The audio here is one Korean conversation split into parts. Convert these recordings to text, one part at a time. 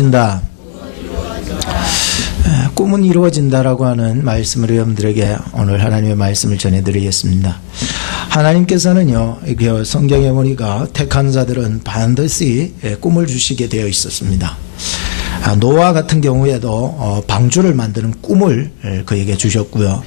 이루어진다. 꿈은 이루어진다라고 하는 말씀을 여러분들에게 오늘 하나님의 말씀을 전해드리겠습니다. 하나님께서는요, 성경에 보니까 택한 자들은 반드시 꿈을 주시게 되어 있었습니다. 노아 같은 경우에도 방주를 만드는 꿈을 그에게 주셨고요.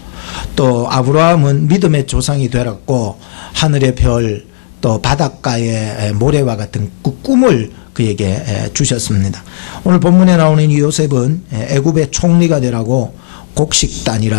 또 아브라함은 믿음의 조상이 되었고 하늘의 별, 또 바닷가의 모래와 같은 그 꿈을 그에게 주셨습니다. 오늘 본문에 나오는 이 요셉은 애굽의 총리가 되라고 곡식단이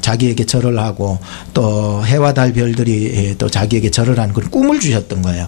자기에게 절을 하고 또 해와 달 별들이 또 자기에게 절을 하는 그런 꿈을 주셨던 거예요.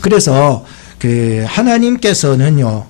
그래서 그 하나님께서는요,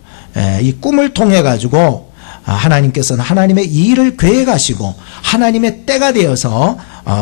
이 꿈을 통해 가지고 하나님께서는 하나님의 일을 계획하시고 하나님의 때가 되어서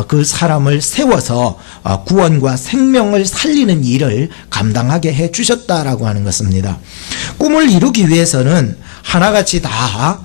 그 사람을 세워서 구원과 생명을 살리는 일을 감당하게 해 주셨다라고 하는 것입니다. 꿈을 이루기 위해서는 하나같이 다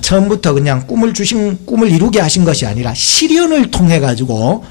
처음부터 그냥 꿈을 이루게 하신 것이 아니라 시련을 통해 가지고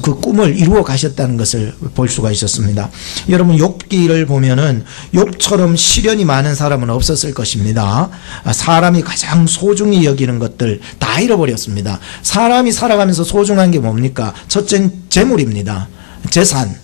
그 꿈을 이루어 가셨다는 것을 볼 수가 있었습니다. 여러분, 욥기를 보면은 욥처럼 시련이 많은 사람은 없었을 것입니다. 사람이 가장 소중히 여기는 것들 다 잃어버렸습니다. 사람이 살아가면서 소중한 게 뭡니까? 첫째는 재물입니다. 재산,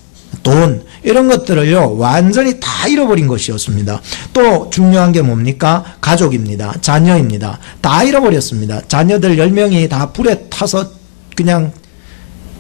돈, 이런 것들을요 완전히 다 잃어버린 것이었습니다. 또 중요한 게 뭡니까? 가족입니다. 자녀입니다. 다 잃어버렸습니다. 자녀들 10명이 다 불에 타서 그냥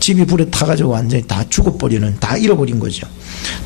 집이 불에 타가지고 완전히 다 죽어버리는, 다 잃어버린 거죠.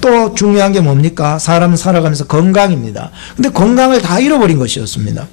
또 중요한 게 뭡니까? 사람 살아가면서 건강입니다. 근데 건강을 다 잃어버린 것이었습니다.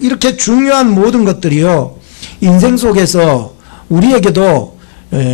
이렇게 중요한 모든 것들이요, 인생 속에서 우리에게도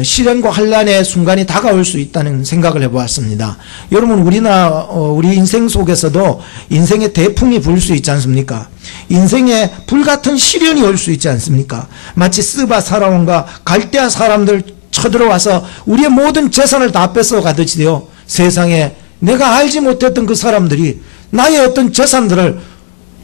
시련과 환난의 순간이 다가올 수 있다는 생각을 해보았습니다. 여러분, 우리 인생 속에서도 인생의 대풍이 불 수 있지 않습니까? 인생에 불같은 시련이 올 수 있지 않습니까? 마치 스바 사라온과 갈대아 사람들 쳐들어와서 우리의 모든 재산을 다 뺏어 가듯이요, 세상에 내가 알지 못했던 그 사람들이 나의 어떤 재산들을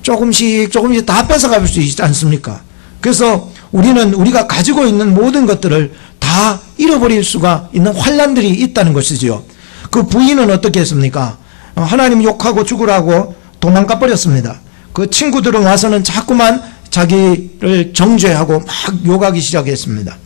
조금씩 다 뺏어갈 수 있지 않습니까? 그래서 우리가 가지고 있는 모든 것들을 다 잃어버릴 수가 있는 환난들이 있다는 것이지요. 그 부인은 어떻게 했습니까? 하나님 욕하고 죽으라고 도망가 버렸습니다. 그 친구들은 와서는 자꾸만 자기를 정죄하고 막 욕하기 시작했습니다.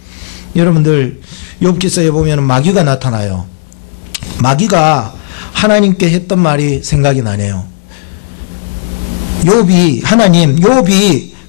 여러분들, 욥기서에 보면 마귀가 나타나요. 마귀가 하나님께 했던 말이 생각이 나네요. 욥이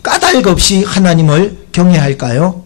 까닭 없이 하나님을 경외할까요?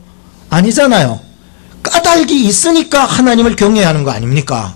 아니잖아요. 까닭이 있으니까 하나님을 경외하는 거 아닙니까?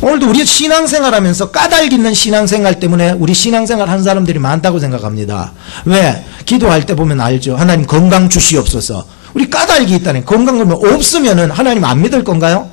오늘도 우리 신앙생활 하면서 까닭 있는 신앙생활 때문에 우리 신앙생활 한 사람들이 많다고 생각합니다. 왜? 기도할 때 보면 알죠. 하나님 건강 주시옵소서. 우리 까닭이 있다니. 건강 없으면은 하나님 안 믿을 건가요?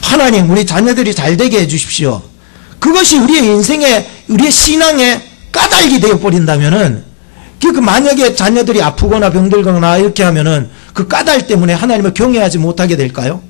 하나님, 우리 자녀들이 잘 되게 해주십시오. 그것이 우리의 인생에, 우리의 신앙에 까닭이 되어버린다면은, 만약에 자녀들이 아프거나 병들거나 이렇게 하면은 그 까닭 때문에 하나님을 경외하지 못하게 될까요?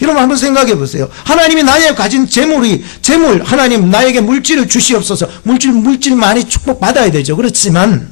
여러분, 한번 생각해 보세요. 하나님이 나의 가진 재물, 하나님 나에게 물질을 주시옵소서. 물질 많이 축복받아야 되죠. 그렇지만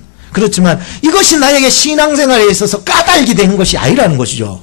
이것이 나에게 신앙생활에 있어서 까닭이 되는 것이 아니라는 것이죠.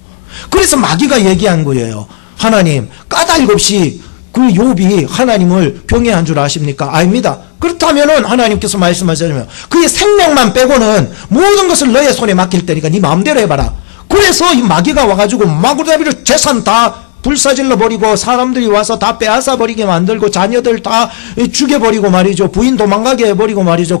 그래서 마귀가 얘기한 거예요. 하나님, 까닭 없이 그 욥이 하나님을 경외한 줄 아십니까? 아닙니다. 그렇다면은 하나님께서 말씀하시면 그의 생명만 빼고는 모든 것을 너의 손에 맡길 테니까 네 마음대로 해봐라. 그래서 이 마귀가 와가지고 마구잡이를 재산 다 불사질러 버리고 사람들이 와서 다 빼앗아 버리게 만들고 자녀들 다 죽여버리고 말이죠. 부인 도망가게 해버리고 말이죠.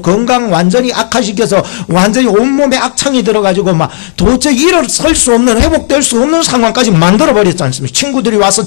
건강 완전히 악화시켜서 완전히 온몸에 악창이 들어가지고 막 도저히 일어설 수 없는, 회복될 수 없는 상황까지 만들어 버렸지 않습니까? 친구들이 와서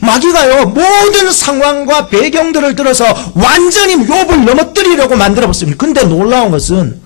마귀가요 모든 상황과 배경들을 들어서 완전히 욥을 넘어뜨리려고 만들어 봤습니다. 근데 놀라운 것은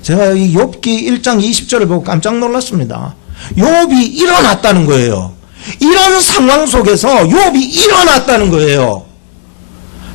제가 이 욥기 1장 20절을 보고 깜짝 놀랐습니다. 욥이 일어났다는 거예요. 이런 상황 속에서 욥이 일어났다는 거예요.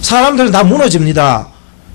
사람들은 다 무너집니다.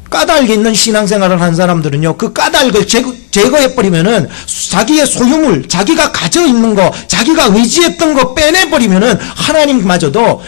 까닭이 있는 신앙생활을 한 사람들은요, 그 까닭을 제거해버리면은 자기의 소유물, 자기가 가져 있는 거, 자기가 의지했던 거 빼내버리면은 하나님마저도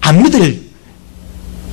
안 믿을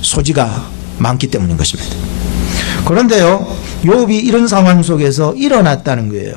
소지가 많기 때문인 것입니다. 그런데요, 욥이 이런 상황 속에서 일어났다는 거예요.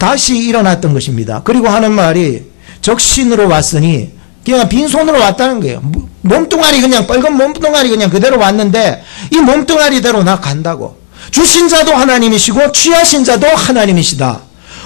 다시 일어났던 것입니다. 그리고 하는 말이 적신으로 왔으니 그냥 빈손으로 왔다는 거예요. 몸뚱아리 그냥 빨간 몸뚱아리 그냥 그대로 왔는데 이 몸뚱아리대로 나 간다고. 주신 자도 하나님이시고 취하신 자도 하나님이시다.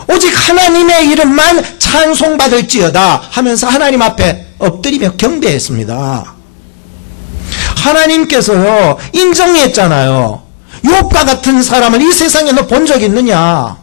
오직 하나님의 이름만 찬송받을지어다 하면서 하나님 앞에 엎드리며 경배했습니다. 하나님께서요 인정했잖아요. 욥과 같은 사람을 이 세상에 너 본 적 있느냐?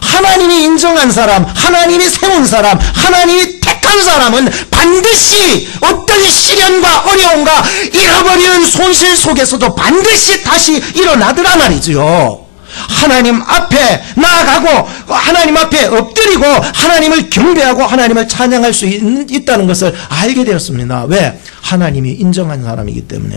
하나님이 인정한 사람, 하나님이 세운 사람, 하나님이 택한 사람은 반드시 어떤 시련과 어려움과 잃어버리는 손실 속에서도 반드시 다시 일어나더라 말이죠. 하나님 앞에 나아가고 하나님 앞에 엎드리고 하나님을 경배하고 하나님을 찬양할 수 있다는 것을 알게 되었습니다. 왜? 하나님이 인정한 사람이기 때문에.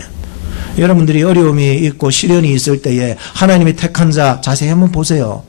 여러분들이 어려움이 있고 시련이 있을 때에 하나님이 택한 자 자세히 한번 보세요.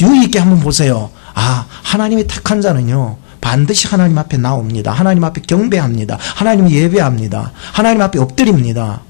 유의 있게 한번 보세요. 아, 하나님이 택한 자는요 반드시 하나님 앞에 나옵니다. 하나님 앞에 경배합니다. 하나님 예배합니다. 하나님 앞에 엎드립니다.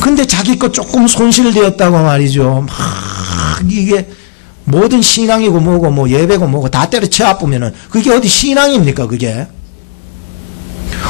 근데 자기 것 조금 손실되었다고 말이죠. 막 이게 모든 신앙이고 뭐고 뭐 예배고 뭐고 다 때려쳐 아프면은 그게 어디 신앙입니까 그게?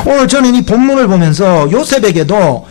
오늘 저는 이 본문을 보면서 요셉에게도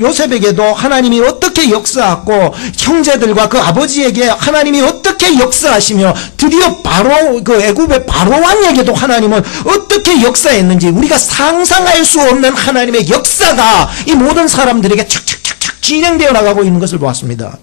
요셉에게도 하나님이 어떻게 역사하고 형제들과 그 아버지에게 하나님이 어떻게 역사하시며 드디어 바로 그 애굽의 바로왕에게도 하나님은 어떻게 역사했는지 우리가 상상할 수 없는 하나님의 역사가 이 모든 사람들에게 착착착착 진행되어 나가고 있는 것을 보았습니다.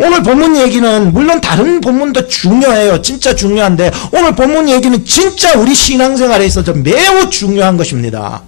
오늘 본문 얘기는 물론 다른 본문도 중요해요. 진짜 중요한데 오늘 본문 얘기는 진짜 우리 신앙생활에 있어서 매우 중요한 것입니다.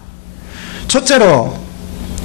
첫째로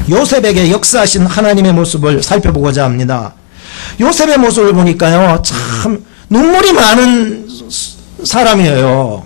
요셉에게 역사하신 하나님의 모습을 살펴보고자 합니다. 요셉의 모습을 보니까요 참 눈물이 많은 사람이에요.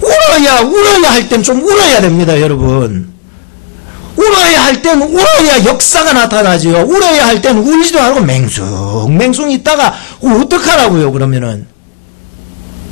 울어야 할 땐 좀 울어야 됩니다 여러분. 울어야 할 땐 울어야 역사가 나타나지요. 울어야 할 땐 울지도 않고 맹숭 있다가 어떡하라고요 그러면은.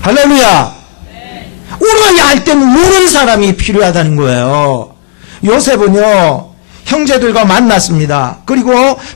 할렐루야. 네. 울어야 할 땐 우는 사람이 필요하다는 거예요. 요셉은요 형제들과 만났습니다. 그리고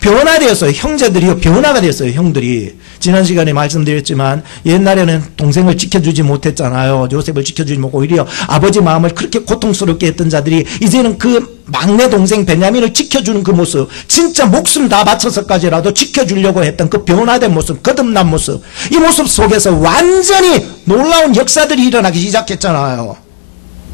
변화되었어요. 형제들이요 변화가 됐어요. 형들이. 지난 시간에 말씀드렸지만 옛날에는 동생을 지켜주지 못했잖아요. 요셉을 지켜주지 못하고 오히려 아버지 마음을 그렇게 고통스럽게 했던 자들이 이제는 그 막내 동생 베냐민을 지켜주는 그 모습, 진짜 목숨 다 바쳐서까지라도 지켜주려고 했던 그 변화된 모습, 거듭난 모습, 이 모습 속에서 완전히 놀라운 역사들이 일어나기 시작했잖아요.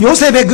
요셉의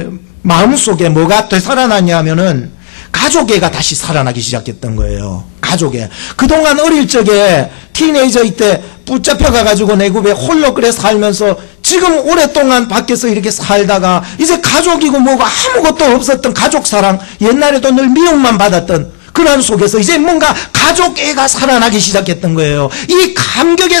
마음속에 뭐가 되살아났냐 하면은 가족애가 다시 살아나기 시작했던 거예요. 가족애. 그동안 어릴 적에 티네이저일 때 붙잡혀 가가지고 내굽에 홀로 그래 살면서 지금 오랫동안 밖에서 이렇게 살다가 이제 가족이고 뭐가 아무것도 없었던 가족 사랑, 옛날에도 늘 미움만 받았던 그런 속에서 이제 뭔가 가족애가 살아나기 시작했던 거예요. 이 감격의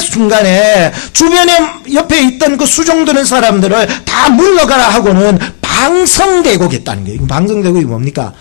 순간에 주변에 옆에 있던 그 수종드는 사람들을 다 물러가라 하고는 방성대곡했다는 거예요. 방성대곡이 뭡니까?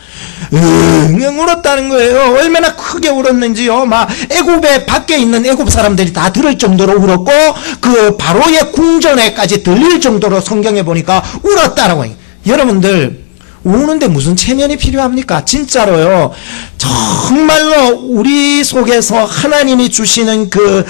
울었다는 거예요. 얼마나 크게 울었는지요. 막 애굽에 밖에 있는 애굽 사람들이 다 들을 정도로 울었고 그 바로의 궁전에까지 들릴 정도로 성경에 보니까 울었다라고 해요. 여러분들 우는데 무슨 체면이 필요합니까? 진짜로요. 정말로 우리 속에서 하나님이 주시는 그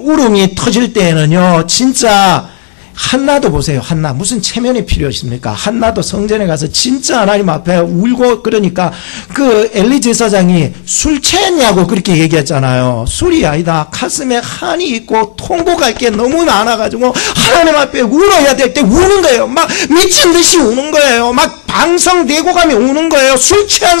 울음이 터질 때에는요. 진짜 한나도 보세요. 한나 무슨 체면이 필요하십니까? 한나도 성전에 가서 진짜 하나님 앞에 울고 그러니까 그 엘리 제사장이 술 취했냐고 그렇게 얘기했잖아요. 술이 아니다. 가슴에 한이 있고 통곡할 게 너무 많아가지고 하나님 앞에 울어야 될 때 우는 거예요. 막 미친 듯이 우는 거예요. 막 방성되고 가며 우는 거예요. 술 취한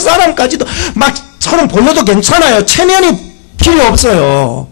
사람까지도 막 저는 보여도 괜찮아요. 체면이 필요 없어요.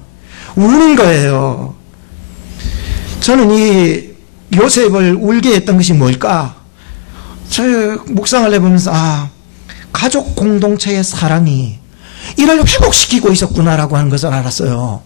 우는 거예요. 저는 이 요셉을 울게 했던 것이 뭘까? 저 묵상을 해보면서 가족 공동체의 사랑이 이를 회복시키고 있었구나라고 하는 것을 알았어요.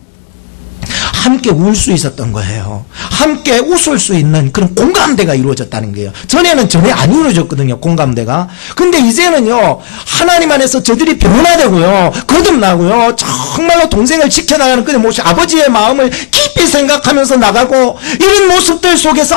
함께 울 수 있었던 거예요. 함께 웃을 수 있는 그런 공감대가 이루어졌다는 거예요. 전에는 전혀 안 이루어졌거든요. 공감대가. 근데 이제는요. 하나님 안에서 저들이 변화되고요. 거듭나고요. 정말로 동생을 지켜나가는 그 모습, 아버지의 마음을 깊이 깊이 생각하면서 나가고, 이런 모습들 속에서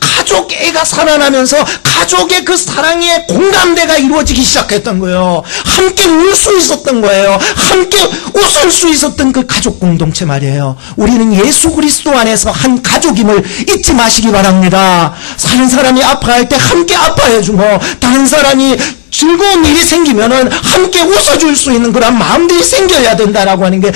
가족 애가 살아나면서 가족의 그 사랑의 공감대가 이루어지기 시작했던 거예요. 함께 울 수 있었던 거예요. 함께 웃을 수 있었던 그 가족 공동체 말이에요. 우리는 예수 그리스도 안에서 한 가족임을 잊지 마시기 바랍니다. 사는 사람이 아파할 때 함께 아파해주고, 다른 사람이 즐거운 일이 생기면은 함께 웃어줄 수 있는 그런 마음들이 생겨야 된다라고 하는 게,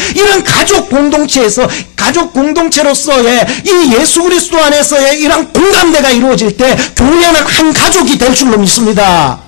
이런 가족 공동체에서, 가족 공동체로서의 이 예수 그리스도 안에서의 이런 공감대가 이루어질 때 교회는 한 가족이 될 줄로 믿습니다.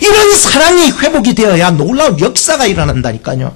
이런 사랑이 회복이 되어야 놀라운 역사가 일어난다니까요.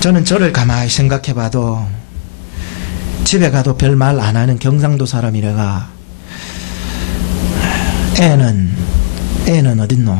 저는 저를 가만히 생각해 봐도 집에 가도 별 말 안 하는 경상도 사람이래가, 애는 어딨노?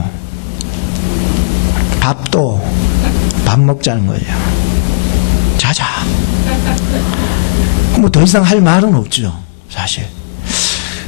밥 먹자는 거예요. 자자. 뭐 더 이상 할 말은 없죠, 사실.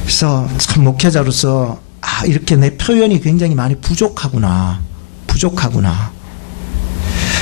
그래서 참 목회자로서 이렇게 내 표현이 굉장히 많이 부족하구나.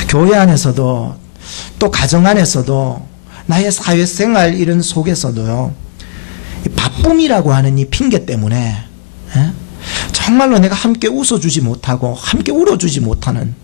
교회 안에서도 또 가정 안에서도 나의 사회생활 이런 속에서도요, 이 바쁨이라고 하는 이 핑계 때문에 정말로 내가 함께 웃어주지 못하고 함께 울어주지 못하는,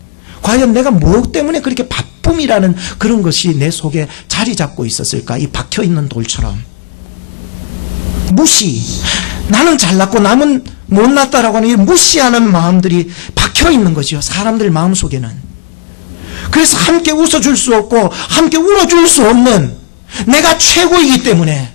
과연 내가 무엇 때문에 그렇게 바쁨이라는 그런 것이 내 속에 자리 잡고 있었을까? 이 박혀있는 돌처럼 무시, 나는 잘났고 남은 못났다라고 하는 이 무시하는 마음들이 박혀있는 거죠, 사람들 마음속에는. 그래서 함께 웃어줄 수 없고 함께 울어줄 수 없는, 내가 최고이기 때문에,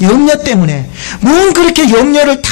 염려 때문에, 뭔 그렇게 염려를 다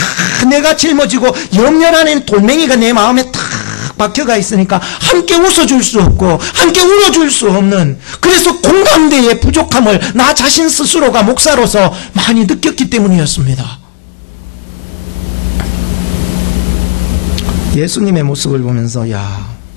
내가 짊어지고 염려 안에 돌멩이가 내 마음에 탁 박혀가 있으니까 함께 웃어줄 수 없고 함께 울어줄 수 없는, 그래서 공감대의 부족함을 나 자신 스스로가 목사로서 많이 느꼈기 때문이었습니다. 예수님의 모습을 보면서,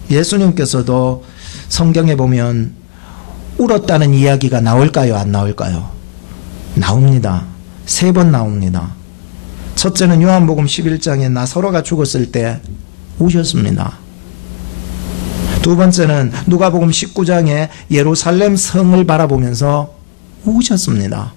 예수님께서도 성경에 보면 울었다는 이야기가 나올까요, 안 나올까요? 나옵니다. 3번 나옵니다. 첫째는 요한복음 11장에 나사로가 죽었을 때 우셨습니다. 두 번째는 누가복음 19장에 예루살렘 성을 바라보면서 우셨습니다.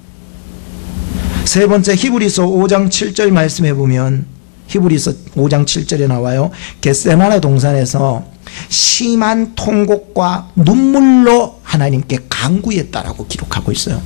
세 번째, 히브리서 5장 7절 말씀해 보면, 히브리서 5장 7절에 나와요. 겟세마네 동산에서 심한 통곡과 눈물로 하나님께 간구했다라고 기록하고 있어요.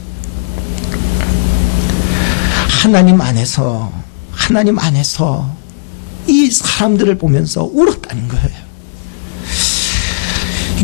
하나님 안에서 이 사람들을 보면서 울었다는 거예요.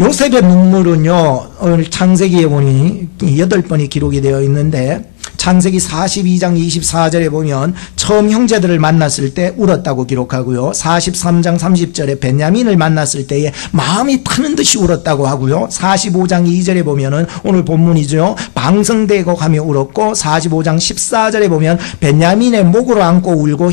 요셉의 눈물은요, 오늘 창세기에 보니 8번이 기록이 되어 있는데, 창세기 42장 24절에 보면 처음 형제들을 만났을 때 울었다고 기록하고요, 43장 30절에 베냐민을 만났을 때에 마음이 타는 듯이 울었다고 하고요, 45장 2절에 보면은 오늘 본문이죠, 방성되고 가며 울었고, 45장 14절에 보면 베냐민의 목으로 안고 울고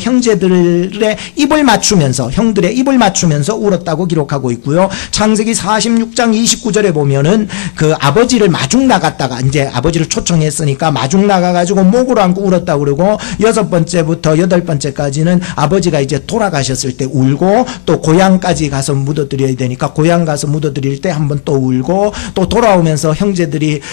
형제들의 입을 맞추면서, 형들의 입을 맞추면서 울었다고 기록하고 있고요, 창세기 46장 29절에 보면은 그 아버지를 마중 나갔다가, 이제 아버지를 초청했으니까 마중 나가가지고 목으로 안고 울었다고 그러고, 6번째부터 8번째까지는 아버지가 이제 돌아가셨을 때 울고, 또 고향까지 가서 묻어드려야 되니까 고향 가서 묻어드릴 때 한번 또 울고, 또 돌아오면서 형제들이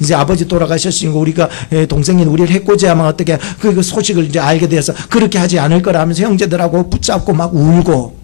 이제 아버지 돌아가셨으니까 우리가 동생이 우리를 해코지하면 어떻게 그 소식을 이제 알게 돼서 그렇게 하지 않을 거라면서 형제들하고 붙잡고 막 울고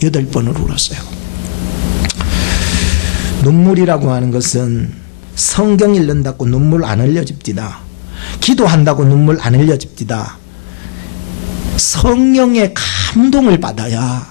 8번을 울었어요. 눈물이라고 하는 것은 성경 읽는다고 눈물 안 흘려집디다. 기도한다고 눈물 안 흘려집디다. 성령의 감동을 받아야,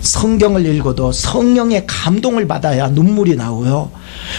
성경을 읽어도 성령의 감동을 받아야 눈물이 나오요,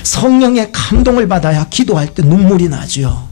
성령의 감동을 받아야 기도할 때 눈물이 나죠.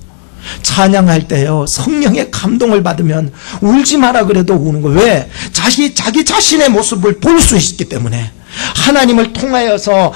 찬양할 때요, 성령의 감동을 받으면 울지 마라 그래도 우는 거예요. 왜? 자기 자신의 모습을 볼 수 있기 때문에. 하나님을 통하여서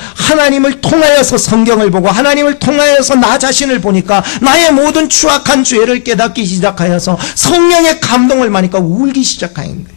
성경을 보고 하나님을 통하여서 나 자신을 보니까 나의 모든 추악한 죄를 깨닫기 시작하여서 성령의 감동을 받으니까 울기 시작하는 거예요.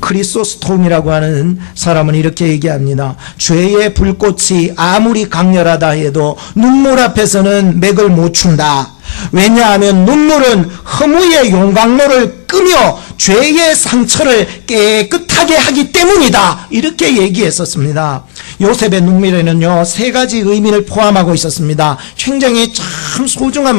크리소스톰이라고 하는 사람은 이렇게 얘기합니다. 죄의 불꽃이 아무리 강렬하다 해도 눈물 앞에서는 맥을 못 춘다. 왜냐하면 눈물은 허무의 용광로를 끄며 죄의 상처를 깨끗하게 하기 때문이다. 이렇게 얘기했었습니다. 요셉의 눈물에는요, 세 가지 의미를 포함하고 있었습니다. 굉장히 참 소중한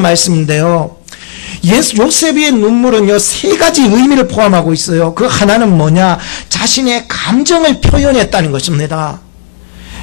말씀인데요. 요셉의 눈물은요, 세 가지 의미를 포함하고 있어요. 그 하나는 뭐냐? 자신의 감정을 표현했다는 것입니다.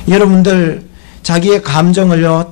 여러분들, 자기의 감정을요,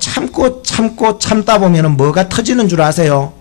참다 보면 뭐가 터지는 줄 아세요?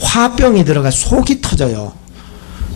화병이 들어가 속이 터져요.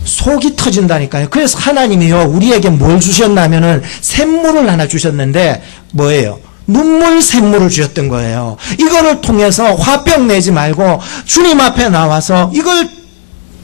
속이 터진다니까요. 그래서 하나님이요, 우리에게 뭘 주셨냐면은 샘물을 하나 주셨는데, 뭐예요? 눈물 샘물을 주셨던 거예요. 이거를 통해서 화병 내지 말고 주님 앞에 나와서 이걸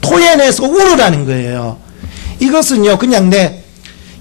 토해내서 울으라는 거예요. 이것은요, 그냥 내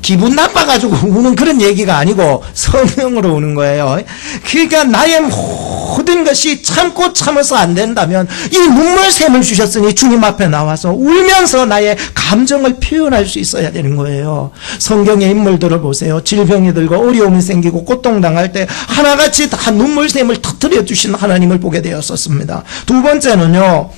기분 나빠가지고 우는 그런 얘기가 아니고 성령으로 우는 거예요. 그러니까 나의 모든 것이 참고 참아서 안 된다면 이 눈물샘을 주셨으니 주님 앞에 나와서 울면서 나의 감정을 표현할 수 있어야 되는 거예요. 성경의 인물들을 보세요. 질병이 들고 어려움이 생기고 고통당할 때 하나같이 다 눈물샘을 터뜨려 주신 하나님을 보게 되었었습니다. 두 번째는요,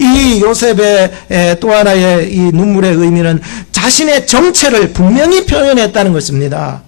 이 요셉의 또 하나의 이 눈물의 의미는 자신의 정체를 분명히 표현했다는 것입니다.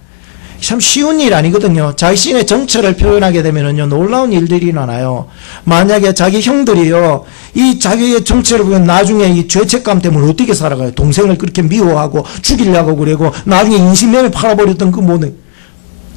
참 쉬운 일 아니거든요. 자신의 정체를 표현하게 되면요, 놀라운 일들이 일어나요. 만약에 자기 형들이요, 이 자기의 정체를 보면 나중에 이 죄책감 때문에 어떻게 살아가요? 동생을 그렇게 미워하고 죽이려고 그러고 나중에 인신매를 팔아버렸던 그 모든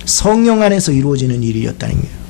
성령 안에서 이루어지는 일이었다는 거예요.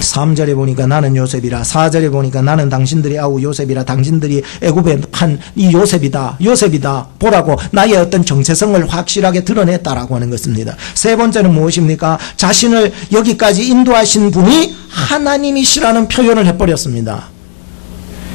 3절에 보니까 나는 요셉이라, 4절에 보니까 나는 당신들이 아우 요셉이라, 당신들이 애굽에 판 이 요셉이다, 요셉이다 보라고 나의 어떤 정체성을 확실하게 드러냈다라고 하는 것입니다. 세 번째는 무엇입니까? 자신을 여기까지 인도하신 분이 하나님이시라는 표현을 해버렸습니다.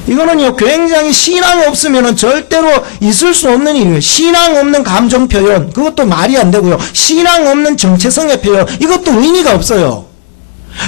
이거는요, 굉장히 신앙 없으면 절대로 있을 수 없는 일이에요. 신앙 없는 감정 표현, 그것도 말이 안 되고요. 신앙 없는 정체성의 표현, 이것도 의미가 없어요.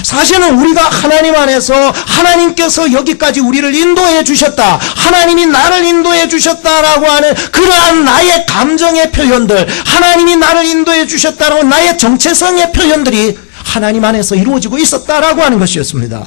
사실은 우리가 하나님 안에서 하나님께서 여기까지 우리를 인도해 주셨다, 하나님이 나를 인도해 주셨다라고 하는 그러한 나의 감정의 표현들, 하나님이 나를 인도해 주셨다라고 나의 정체성의 표현들이 하나님 안에서 이루어지고 있었다라고 하는 것이었습니다.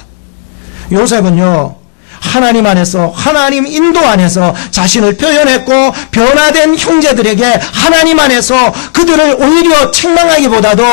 요셉은요, 하나님 안에서, 하나님 인도 안에서 자신을 표현했고, 변화된 형제들에게 하나님 안에서 그들을 오히려 책망하기보다도,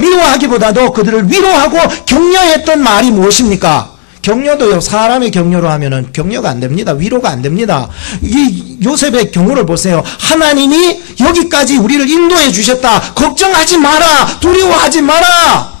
미워하기보다도 그들을 위로하고 격려했던 말이 무엇입니까? 격려도요, 사람의 격려로 하면은 격려가 안 됩니다. 위로가 안 됩니다. 이 요셉의 경우를 보세요. 하나님이 여기까지 우리를 인도해 주셨다. 걱정하지 마라. 두려워하지 마라.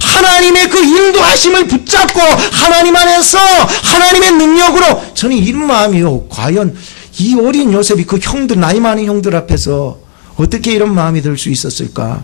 하나님의 그 인도하심을 붙잡고 하나님 안에서 하나님의 능력으로, 저는 이런 마음이요, 과연 이 어린 요셉이 그 형들, 나이 많은 형들 앞에서 어떻게 이런 마음이 들 수 있었을까?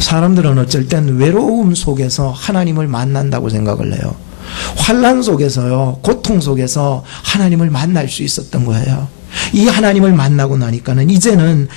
사람들은 어쩔 땐 외로움 속에서 하나님을 만난다고 생각을 해요. 환난 속에서요, 고통 속에서 하나님을 만날 수 있었던 거예요. 이 하나님을 만나고 나니까는 이제는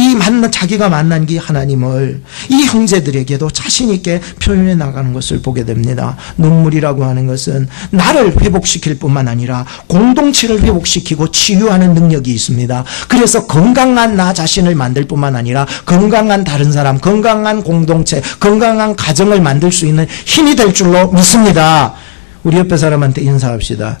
자기가 만난 이 하나님을 이 형제들에게도 자신있게 표현해 나가는 것을 보게 됩니다. 눈물이라고 하는 것은 나를 회복시킬 뿐만 아니라 공동체를 회복시키고 치유하는 능력이 있습니다. 그래서 건강한 나 자신을 만들 뿐만 아니라 건강한 다른 사람, 건강한 공동체, 건강한 가정을 만들 수 있는 힘이 될 줄로 믿습니다. 우리 옆에 사람한테 인사합시다.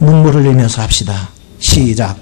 눈물을 흘리면서 합시다. 시작.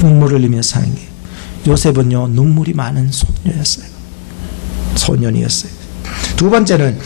눈물을 흘리면서 사는 게, 요셉은요, 눈물이 많은 소년이었어요. 두 번째는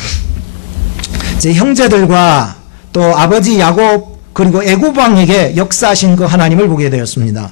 제 형제들과 또 아버지 야곱 그리고 애굽 왕에게 역사하신 그 하나님을 보게 되었습니다.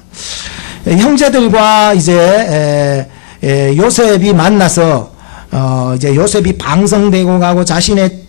형제들과 이제 요셉이 만나서 이제 요셉이 방성되고 가고 자신의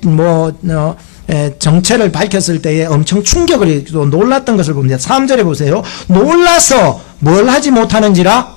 정체를 밝혔을 때에 엄청 충격을 했고 놀랐던 것을 봅니다. 3절에 보세요. 놀라서 뭘 하지 못하는지라?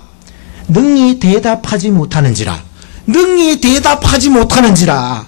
능히 대답하지 못하는지라. 능히 대답하지 못하는지라.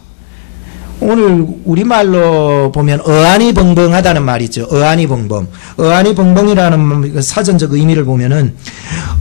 오늘 우리말로 보면 어안이 벙벙하다는 말이죠. 어안이 벙벙. 어안이 벙벙이라는 사전적 의미를 보면은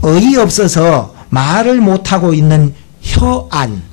어이없어서 말을 못하고 있는 혀안,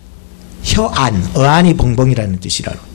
어안이 벙벙이라는 뜻이라고.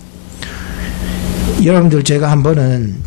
여러분들, 제가 한 번은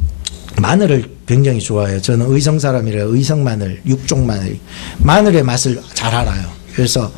마늘을 굉장히 좋아해요. 저는 의성 사람이라 의성 마늘, 육종 마늘, 마늘의 맛을 잘 알아요. 그래서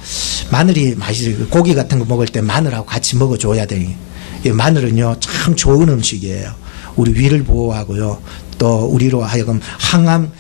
마늘이 맛이, 고기 같은 거 먹을 때 마늘하고 같이 먹어줘야 되니. 이 마늘은요 참 좋은 음식이에요. 우리 위를 보호하고요. 또 우리로 하여금 항암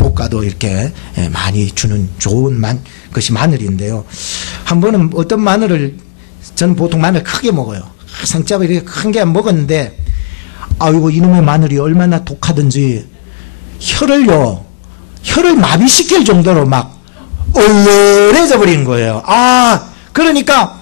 효과도 이렇게 많이 주는 좋은 것이 마늘인데요. 한 번은 어떤 마늘을, 저는 보통 마늘 크게 먹어요. 생짜고 이렇게 큰 게 먹었는데, 아이고 이놈의 마늘이 얼마나 독하든지 혀를 마비시킬 정도로 막 얼얼해져 버리는 거예요. 그러니까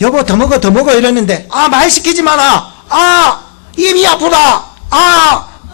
여보 더 먹어 이랬는데, 말 시키지 마라, 입이 아프다,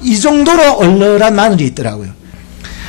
이 정도로 얼얼한 마늘이 있더라고요.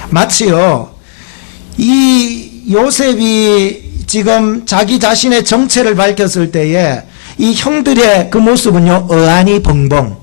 마치요 이 요셉이 지금 자기 자신의 정체를 밝혔을 때에 이 형들의 그 모습은요 어안이 벙벙,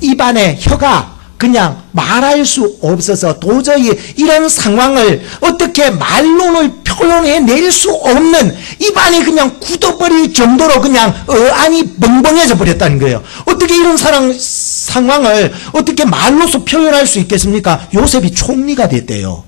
입안에 혀가 그냥 말할 수 없어서 도저히 이런 상황을 어떻게 말로는 표현해낼 수 없는, 입안이 그냥 굳어버릴 정도로 그냥 어안이 벙벙해져 버렸다는 거예요. 어떻게 이런 상황을 어떻게 말로서 표현할 수 있겠습니까? 요셉이 총리가 됐대요.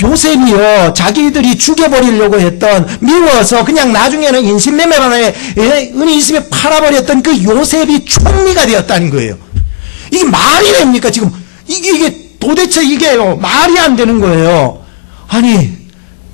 요셉이요 자기들이 죽여버리려고 했던, 미워서 그냥 나중에는 인신매매반에 은이 있으면 팔아버렸던 그 요셉이 총리가 되었다는 거예요. 이게 말이 됩니까? 지금 이게 도대체 이게요 말이 안 되는 거예요. 아니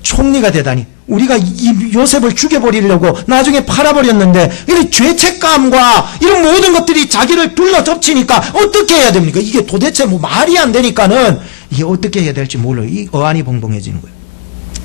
총리가 되다니, 우리가 이 요셉을 죽여버리려고 나중에 팔아버렸는데 이 죄책감과 이런 모든 것들이 자기를 둘러 덮치니까 어떻게 해야 됩니까? 이게 도대체 뭐 말이 안 되니까는 이게 어떻게 해야 될지 몰라요. 이 어안이 벙벙해지는 거예요.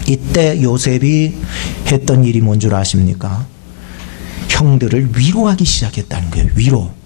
이때 요셉이 했던 일이 뭔 줄 아십니까? 형들을 위로하기 시작했다는 거예요. 위로.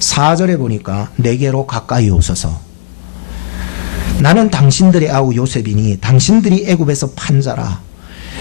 4절에 보니까 내게로 가까이 오소서. 나는 당신들의 아우 요셉이니 당신들이 애굽에서 판 자라.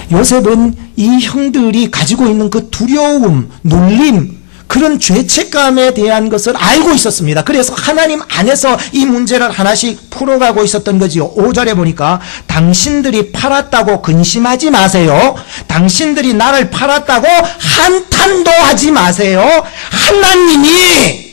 요셉은 이 형들이 가지고 있는 그 두려움, 놀림, 그런 죄책감에 대한 것을 알고 있었습니다. 그래서 하나님 안에서 이 문제를 하나씩 풀어가고 있었던 거지요. 5절에 보니까 당신들이 팔았다고 근심하지 마세요. 당신들이 나를 팔았다고 한탄도 하지 마세요. 하나님이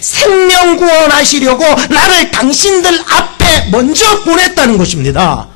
생명 구원하시려고 나를 당신들 앞에 먼저 보냈다는 것입니다.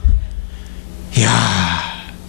이야,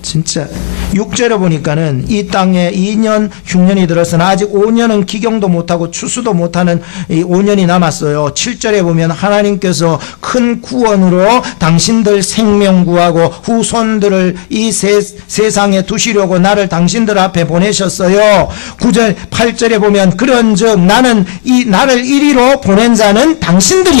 진짜 6절에 보니까는 이 땅에 2년 흉년이 들었으나 아직 5년은 기경도 못하고 추수도 못하는 이 5년이 남았어요. 7절에 보면 하나님께서 큰 구원으로 당신들 생명 구하고 후손들을 이 세상에 두시려고 나를 당신들 앞에 보내셨어요. 9절 8절에 보면 그런즉 나를 이리로 보낸 자는 당신들이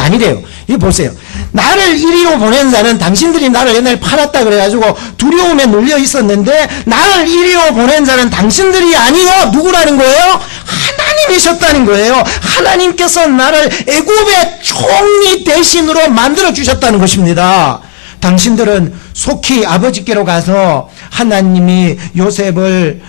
아니래요. 이거 보세요. 나를 이리로 보낸 자는, 당신들이 나를 옛날에 팔았다 그래가지고 두려움에 눌려 있었는데, 나를 이리로 보낸 자는 당신들이 아니요 누구라는 거예요? 하나님이셨다는 거예요. 하나님께서 나를 애굽의 총리 대신으로 만들어 주셨다는 것입니다. 당신들은 속히 아버지께로 가서 하나님이 요셉을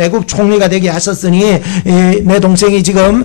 애굽 총리가 되게 하셨으니 내 동생이 지금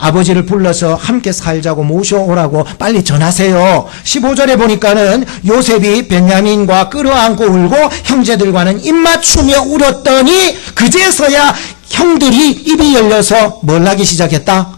아버지를 불러서 함께 살자고 모셔오라고 빨리 전하세요. 15절에 보니까는 요셉이 베냐민과 끌어안고 울고 형제들과는 입맞추며 울었더니 그제서야 형들이 입이 열려서 뭘 하기 시작했다?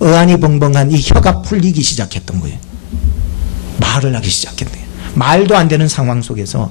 어안이 벙벙한 이 혀가 풀리기 시작했던 거예요. 말을 하기 시작했네요. 말도 안 되는 상황 속에서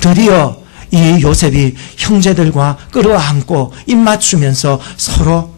드디어 이 요셉이 형제들과 끌어안고 입맞추면서 서로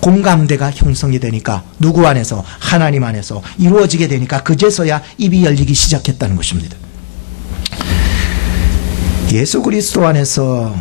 공감대가 형성이 되니까 누구 안에서? 하나님 안에서 이루어지게 되니까 그제서야 입이 열리기 시작했다는 것입니다. 예수 그리스도 안에서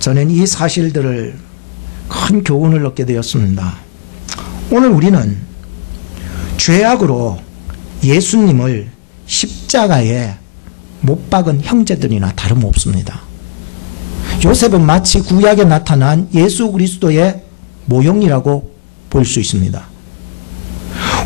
저는 이 사실들을 큰 교훈을 얻게 되었습니다. 오늘 우리는 죄악으로 예수님을 십자가에 못 박은 형제들이나 다름없습니다. 요셉은 마치 구약에 나타난 예수 그리스도의 모형이라고 볼 수 있습니다.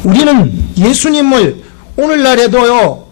우리는 예수님을 오늘날에도요,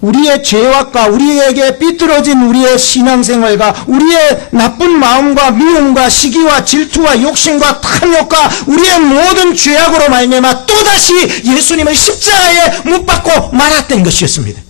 우리의 죄악과 우리에게 삐뚤어진 우리의 신앙생활과 우리의 나쁜 마음과 미움과 시기와 질투와 욕심과 탐욕과 우리의 모든 죄악으로 말미암아 또다시 예수님을 십자가에 못 박고 말았던 것이었습니다.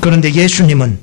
그런데 예수님은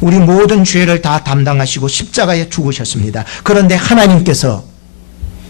우리 모든 죄를 다 담당하시고 십자가에 죽으셨습니다. 그런데 하나님께서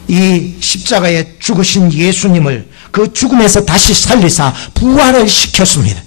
이 십자가에 죽으신 예수님을 그 죽음에서 다시 살리사 부활을 시켰습니다.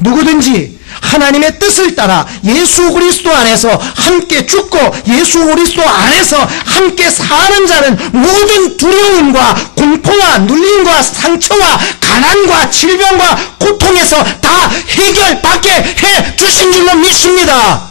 누구든지 하나님의 뜻을 따라 예수 그리스도 안에서 함께 죽고 예수 그리스도 안에서 함께 사는 자는 모든 두려움과 공포와 눌림과 상처와 가난과 질병과 고통에서 다 해결받게 해 주신 줄로 믿습니다.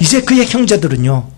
이제 그의 형제들은요,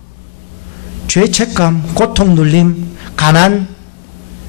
죄책감, 고통, 눌림, 가난,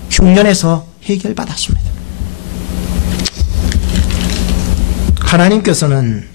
흉년에서 해결받았습니다. 하나님께서는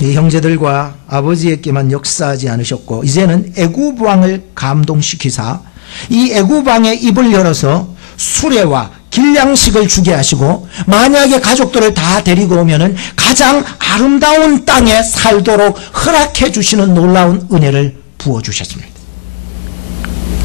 이 형제들과 아버지에게만 역사하지 않으셨고 이제는 애굽 왕을 감동시키사 이 애굽 왕의 입을 열어서 수레와 길양식을 주게 하시고 만약에 가족들을 다 데리고 오면은 가장 아름다운 땅에 살도록 허락해 주시는 놀라운 은혜를 부어주셨습니다.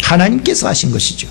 하나님께서 하신 것이죠.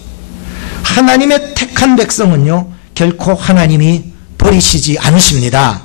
하나님의 택한 백성은요, 결코 하나님이 버리시지 않으십니다.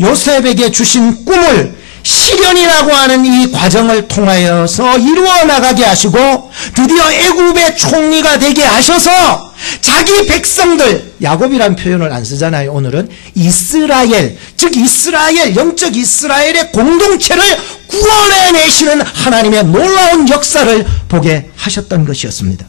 요셉에게 주신 꿈을 시련이라고 하는 이 과정을 통하여서 이루어 나가게 하시고 드디어 애굽의 총리가 되게 하셔서 자기 백성들, 야곱이라는 표현을 안 쓰잖아요. 오늘은 이스라엘, 즉 이스라엘, 영적 이스라엘의 공동체를 구원해내시는 하나님의 놀라운 역사를 보게 하셨던 것이었습니다.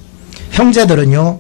형제들은요,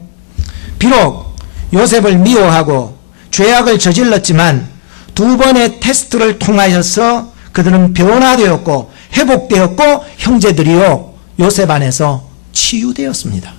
비록 요셉을 미워하고 죄악을 저질렀지만 두 번의 테스트를 통하여서 그들은 변화되었고 회복되었고 형제들이요, 요셉 안에서 치유되었습니다.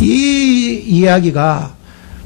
이 이야기가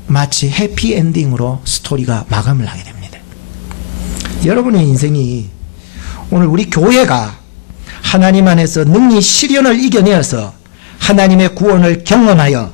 마치 해피엔딩으로 스토리가 마감을 하게 됩니다. 여러분의 인생이, 오늘 우리 교회가 하나님 안에서 능히 시련을 이겨내어서 하나님의 구원을 경험하여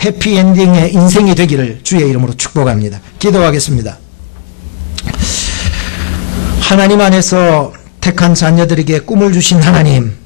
해피엔딩의 인생이 되기를 주의 이름으로 축복합니다. 기도하겠습니다. 하나님 안에서 택한 자녀들에게 꿈을 주신 하나님,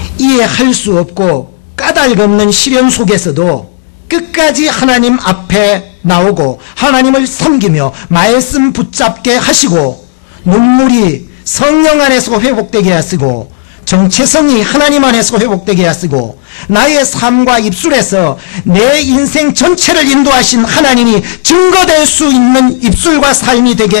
이해할 수 없고 까닭 없는 시련 속에서도 끝까지 하나님 앞에 나오고 하나님을 섬기며 말씀 붙잡게 하시고 눈물이 성령 안에서 회복되게 하시고 정체성이 하나님 안에서 회복되게 하시고 나의 삶과 입술에서 내 인생 전체를 인도하신 하나님이 증거될 수 있는 입술과 삶이 되게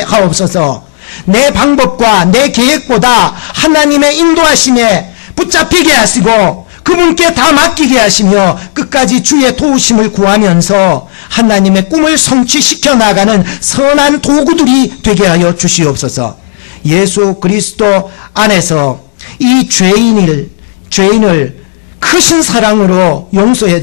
하옵소서. 내 방법과 내 계획보다 하나님의 인도하심에 붙잡히게 하시고 그분께 다 맡기게 하시며 끝까지 주의 도우심을 구하면서 하나님의 꿈을 성취시켜 나가는 선한 도구들이 되게 하여 주시옵소서. 예수 그리스도 안에서 이 죄인을 크신 사랑으로 용서해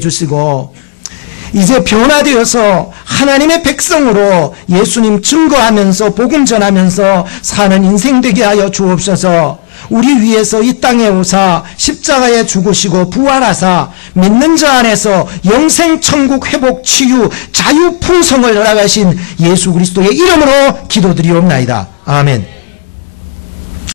주시고 이제 변화되어서 하나님의 백성으로 예수님 증거하면서 복음 전하면서 사는 인생 되게 하여 주옵소서. 우리 위해서 이 땅에 오사 십자가에 죽으시고 부활하사 믿는 자 안에서 영생 천국 회복 치유 자유 풍성을 허락하신 예수 그리스도의 이름으로 기도드리옵나이다. 아멘.